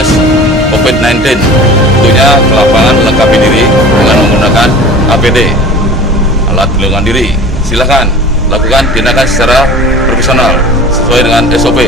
virus COVID-19. Tentunya ke lapangan melengkapi diri dengan menggunakan APD, alat pelindungan diri. Silakan lakukan tindakan secara profesional sesuai dengan SOP.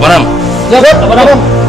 86. Ya, Bu. 86.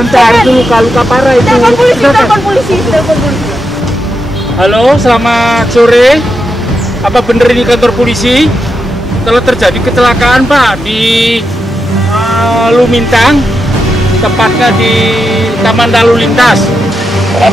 Bentar, itu luka-luka parah itu. Telepon polisi. Halo, selamat sore. Apa benar ini kantor polisi? Telah terjadi kecelakaan, Pak, di Lumintang, tepatnya di Taman Lalu Lintas. 86,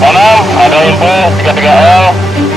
ada info 33L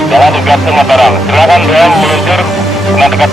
Jalan Tugas Mataram. Silakan BM meluncur dengan dekat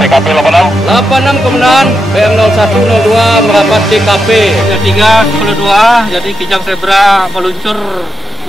TKP. 86. 86 komandan BM 0102 merapat TKP. Yang 3 jadi Kijang Zebra meluncur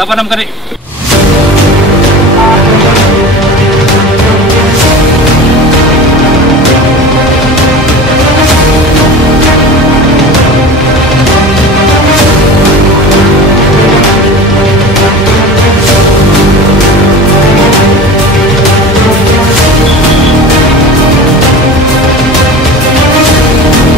86 kali.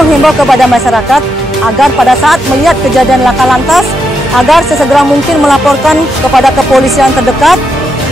Menghimbau kepada masyarakat agar pada saat melihat kejadian laka lantas agar sesegera mungkin melaporkan kepada kepolisian terdekat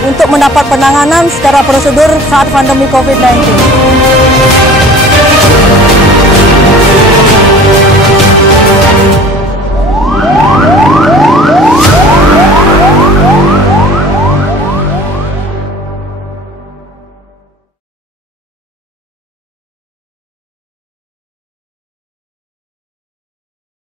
untuk mendapat penanganan secara prosedur saat pandemi COVID-19.